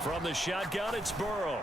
From the shotgun, it's Burrow.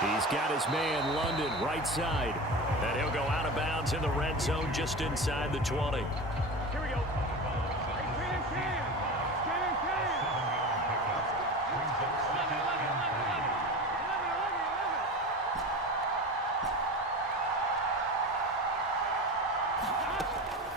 He's got his man, London, right side. And he'll go out of bounds in the red zone just inside the 20. Here we go.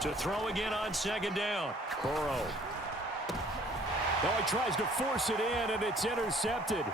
To throw again on second down. Burrow. Oh, he tries to force it in, and it's intercepted.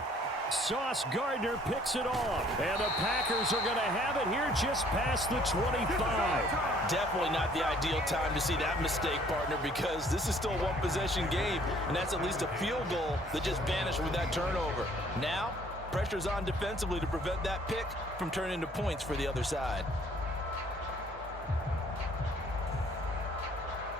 Sauce Gardner picks it off. And the Packers are going to have it here just past the 25. Definitely not the ideal time to see that mistake, partner, because this is still a one-possession game, and that's at least a field goal that just vanished with that turnover. Now, pressure's on defensively to prevent that pick from turning into points for the other side.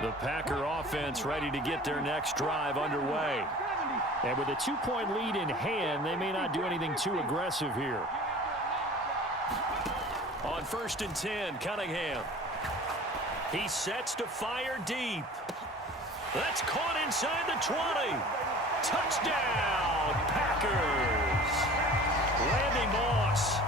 The Packer offense ready to get their next drive underway. And with a 2-point lead in hand, they may not do anything too aggressive here. On 1st and 10, Cunningham. He sets to fire deep. That's caught inside the 20. Touchdown, Packers. Randy Moss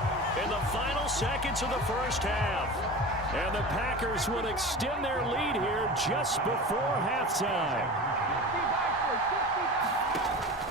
in the final seconds of the first half. And the Packers will extend their lead here just before halftime.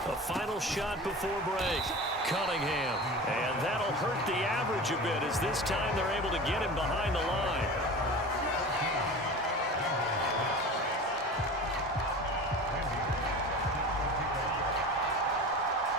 A final shot before break. Cunningham. And that'll hurt the average a bit as this time they're able to get him behind the line.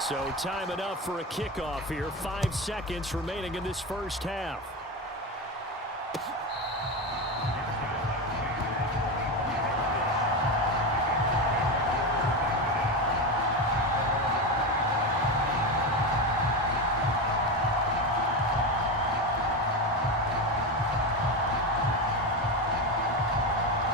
So time enough for a kickoff here. 5 seconds remaining in this first half.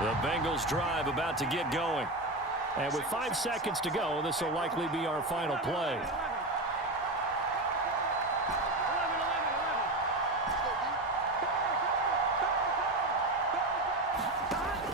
The Bengals drive about to get going. And with 5 seconds to go, this will likely be our final play.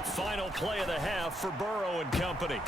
Final play of the half for Burrow and company.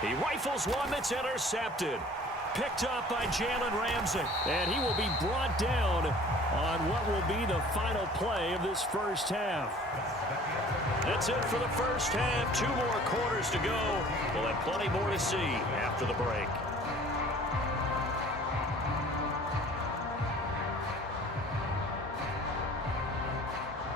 He rifles one that's intercepted. Picked up by Jalen Ramsey. And he will be brought down on what will be the final play of this first half. That's it for the first half. 2 more quarters to go. We'll have plenty more to see after the break.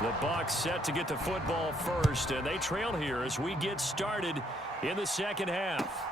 The Bucs set to get the football first, and they trail here as we get started in the second half.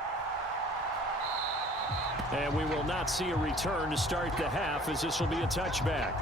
And we will not see a return to start the half, as this will be a touchback.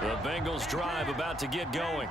The Bengals drive about to get going.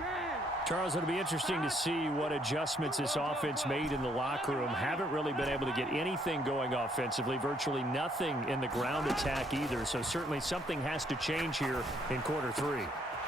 Charles, it'll be interesting to see what adjustments this offense made in the locker room. Haven't really been able to get anything going offensively, virtually nothing in the ground attack either. So certainly something has to change here in quarter 3.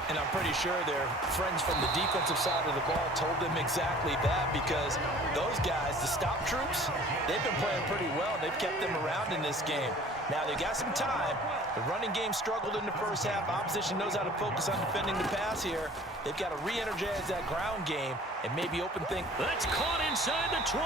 And I'm pretty sure their friends from the defensive side of the ball told them exactly that, because those guys, the stop troops, they've been playing pretty well. They've kept them around in this game. Now, they've got some time. The running game struggled in the first half. Opposition knows how to focus on defending the pass here. They've got to re-energize that ground game and maybe open things. That's caught inside the 20.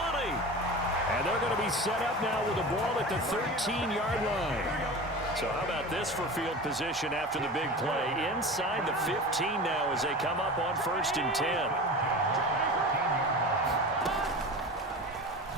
And they're going to be set up now with the ball at the 13-yard line. So how about this for field position after the big play? Inside the 15 now as they come up on 1st and 10.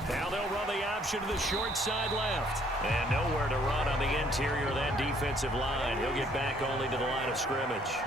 Now they'll run the option to the short side left. And nowhere to run on the interior of that defensive line. He'll get back only to the line of scrimmage.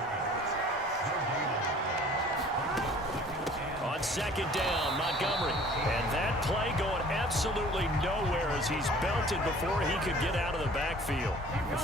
On 2nd down, Montgomery. And that play going absolutely nowhere as he's belted before he could get out of the backfield.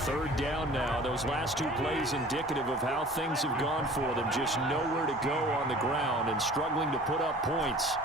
3rd down now. Those last 2 plays indicative of how things have gone for them. Just nowhere to go on the ground and struggling to put up points.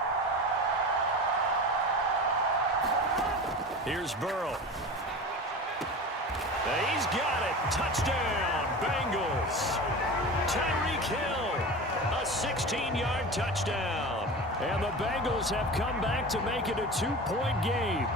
Here's Burrow. He's got it. Touchdown, Bengals. Tyreek Hill, a 16-yard touchdown. And the Bengals have come back to make it a 2-point game.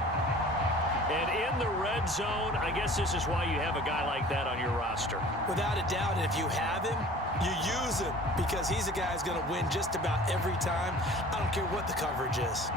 And in the red zone, I guess this is why you have a guy like that on your roster. Without a doubt, if you have him, you use him because he's a guy who's going to win just about every time. I don't care what the coverage is.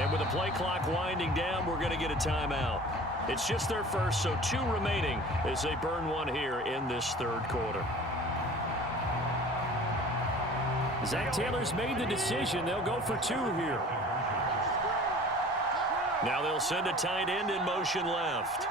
And with the play clock winding down, we're going to get a timeout. It's just their first, so 2 remaining as they burn one here in this third quarter. Zach Taylor's made the decision. They'll go for 2 here. Now they'll send a tight end in motion left.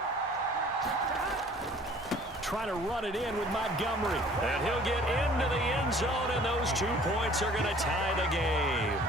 Trying to run it in with Montgomery. And he'll get into the end zone, and those 2 points are going to tie the game.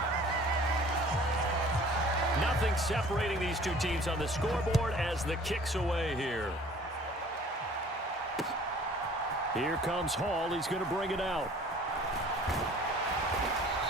Nothing separating these 2 teams on the scoreboard as the kick's away here. Here comes Hall. He's going to bring it out.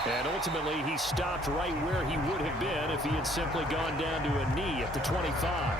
And ultimately, he stopped right where he would have been if he had simply gone down to a knee at the 25.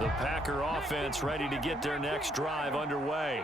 The Packer offense ready to get their next drive underway.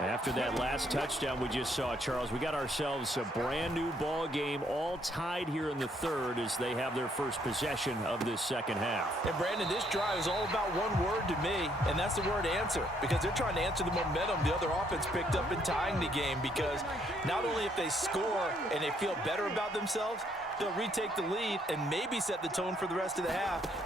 After that last touchdown we just saw, Charles, we got ourselves a brand new ball game, all tied here in the third as they have their first possession of this second half. And Brandon, this drive is all about one word to me, and that's the word answer, because they're trying to answer the momentum the other offense picked up in tying the game, because not only if they score and they feel better about themselves, they'll retake the lead and maybe set the tone for the rest of the half,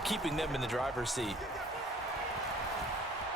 keeping them in the driver's seat.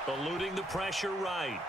Eluding the pressure right.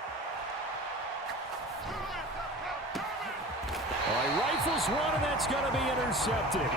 All right, rifles one, and that's going to be intercepted.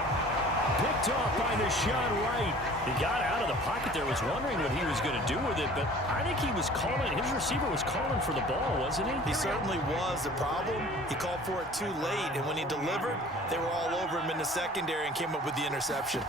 Picked off by Deshaun Wright. He got out of the pocket there, was wondering what he was going to do with it, but I think he was calling, his receiver was calling for the ball, wasn't he? He certainly was. The problem, he called for it too late, and when he delivered, they were all over him in the secondary and came up with the interception.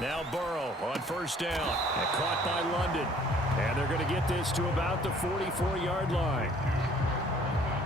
Now Burrow on first down, and caught by London. And they're going to get this to about the 44-yard line.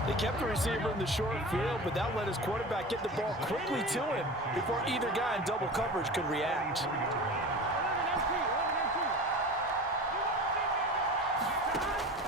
They kept the receiver in the short field, but that let his quarterback get the ball quickly to him before either guy in double coverage could react.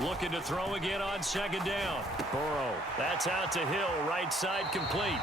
Looking to throw again on second down. Burrow, that's out to Hill, right side complete.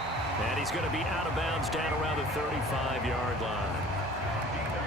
And he's going to be out of bounds down around the 35-yard line.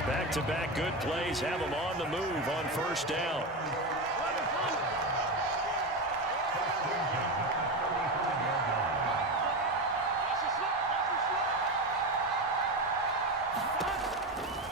Back-to-back good plays have him on the move on first down.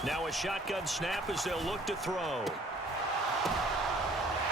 Now a shotgun snap as they'll look to throw.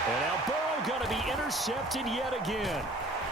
And now Burrow going to be intercepted yet again.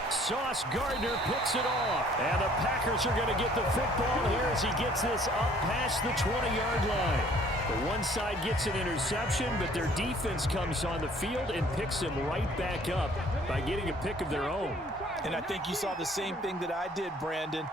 Sauce Gardner picks it off. And the Packers are going to get the football here as he gets this up past the 20-yard line. The one side gets an interception, but their defense comes on the field and picks him right back up by getting a pick of their own. And I think you saw the same thing that I did, Brandon.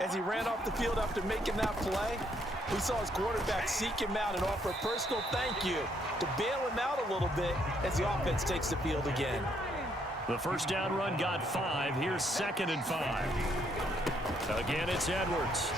As he ran off the field after making that play, we saw his quarterback seek him out and offer a personal thank you to bail him out a little bit as the offense takes the field again. The first down run got 5. Here's 2nd and 5. Again, it's Edwards.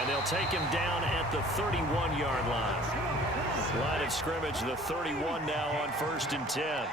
And they'll take him down at the 31-yard line. Line of scrimmage, the 31 now on 1st and 10.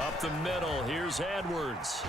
Up the middle, here's Edwards.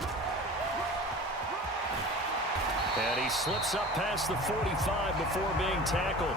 And he slips up past the 45 before being tackled.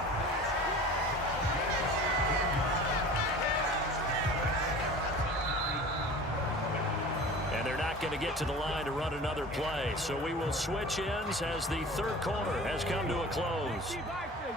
And they're not going to get to the line to run another play. So we will switch ends as the third quarter has come to a close.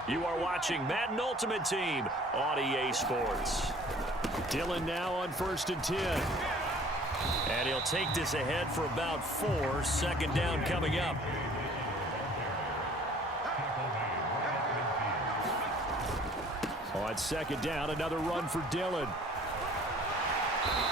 You are watching Madden Ultimate Team on EA Sports. Dillon now on 1st and 10. And he'll take this ahead for about 4. 2nd down coming up. On 2nd down, another run for Dillon.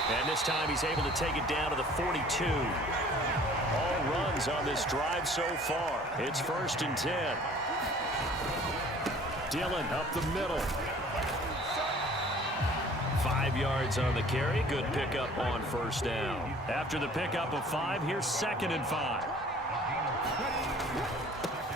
And this time he's able to take it down to the 42. All runs on this drive so far. It's 1st and 10. Dillon up the middle. 5 5 yards on the carry. Good pickup on first down. After the pickup of 5, here's 2nd and 5.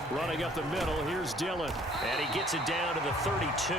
Running up the middle, here's Dillon. And he gets it down to the 32.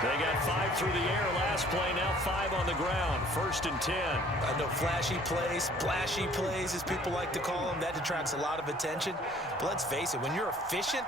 They got 5 through the air last play, now 5 on the ground. 1st and 10. I know flashy plays, splashy plays, as people like to call them, that attracts a lot of attention. But let's face it, when you're efficient,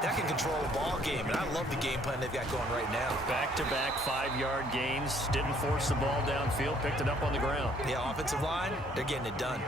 that can control a ball game. And I love the game plan they've got going right now. Back-to-back 5-yard gains. Didn't force the ball downfield, picked it up on the ground. Yeah, offensive line, they're getting it done.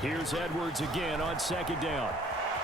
Here's Edwards again on 2nd down.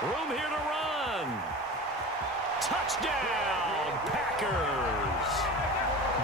Room here to run. Touchdown, Packers.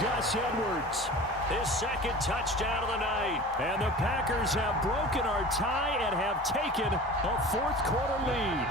Gus Edwards, his 2nd touchdown of the night. And the Packers have broken our tie and have taken a 4th quarter lead.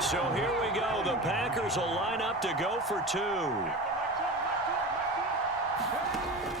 So here we go. The Packers will line up to go for 2.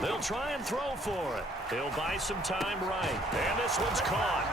They'll try and throw for it. They'll buy some time right. And this one's caught.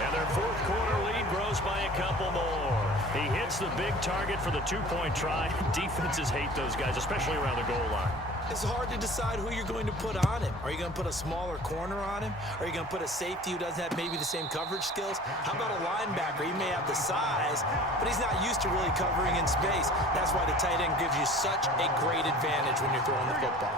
And their 4th quarter lead grows by a couple more. He hits the big target for the 2-point try. Defenses hate those guys, especially around the goal line. It's hard to decide who you're going to put on him. Are you going to put a smaller corner on him? Are you going to put a safety who doesn't have maybe the same coverage skills? How about a linebacker? He may have the size, but he's not used to really covering in space. That's why the tight end gives you such a great advantage when you're throwing the football.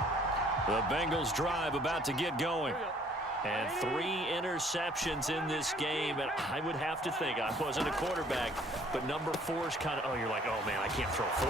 The Bengals drive about to get going. And 3 interceptions in this game. And I would have to think, I wasn't a quarterback, but number 4 is kind of, you're like, oh, man, I can't throw 4.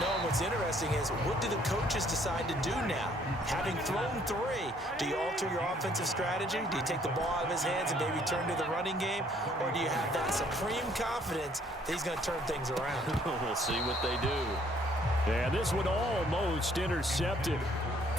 No, what's interesting is, what do the coaches decide to do now? Having thrown 3, do you alter your offensive strategy? Do you take the ball out of his hands and maybe turn to the running game? Or do you have that supreme confidence that he's going to turn things around? We'll see what they do. Yeah, this one almost intercepted.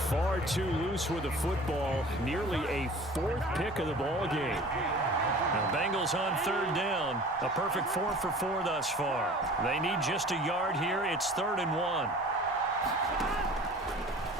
Far too loose with the football. Nearly a 4th pick of the ball game. Now, Bengals on 3rd down. A perfect 4 for 4 thus far. They need just a yard here. It's 3rd and 1.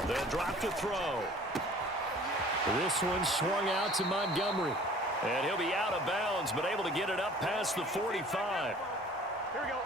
They'll drop to throw. This one swung out to Montgomery. And he'll be out of bounds, but able to get it up past the 45. Here we go.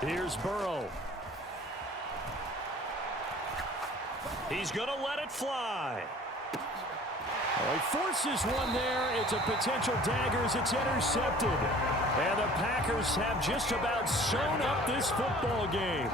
Here's Burrow. He's going to let it fly. Well, he forces one there. It's a potential dagger as it's intercepted. And the Packers have just about sewn up this football game.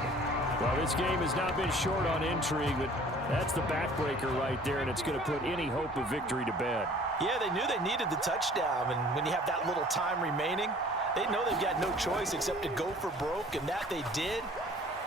Well, this game has not been short on intrigue, but that's the backbreaker right there, and it's going to put any hope of victory to bed. Yeah, they knew they needed the touchdown, and when you have that little time remaining, they know they've got no choice except to go for broke, and that they did.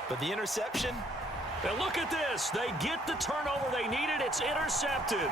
But the interception? And look at this. They get the turnover they needed. It's intercepted.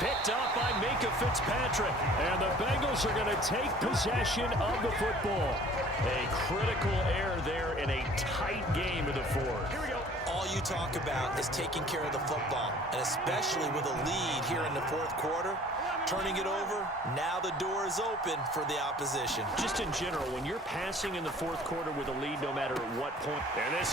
Picked up by Minka Fitzpatrick. And the Bengals are going to take possession of the football. A critical error there in a tight game of the 4th. Here we go. All you talk about is taking care of the football, and especially with a lead here in the 4th quarter. Turning it over, now the door is open for the opposition. Just in general, when you're passing in the 4th quarter with a lead, no matter at what point. And this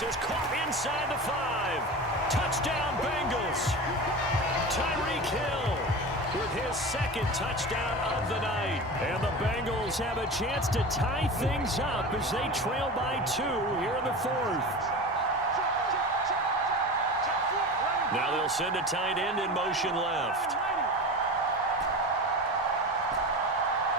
is caught inside the 5. Touchdown, Bengals. Tyreek Hill with his 2nd touchdown of the night. And the Bengals have a chance to tie things up as they trail by 2 here in the 4th. Now they'll send a tight end in motion left.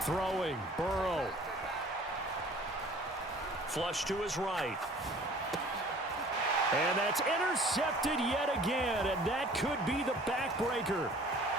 Throwing, Burrow. Flush to his right. And that's intercepted yet again, and that could be the backbreaker.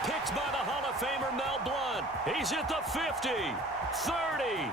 Picked by the Hall of Famer Mel Blount. He's at the 50, 30,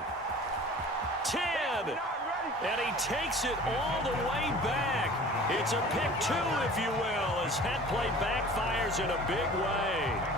10, and he takes it all the way back. It's a pick 2, if you will, as that play backfires in a big way.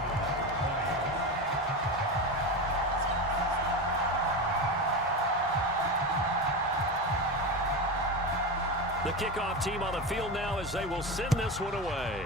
The kickoff team on the field now as they will send this one away.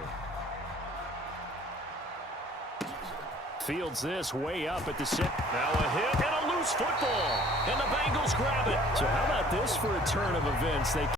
Fields this way up at the set. Now a hit and a loop. loose football, and the Bengals grab it. So how about this for a turn of events? They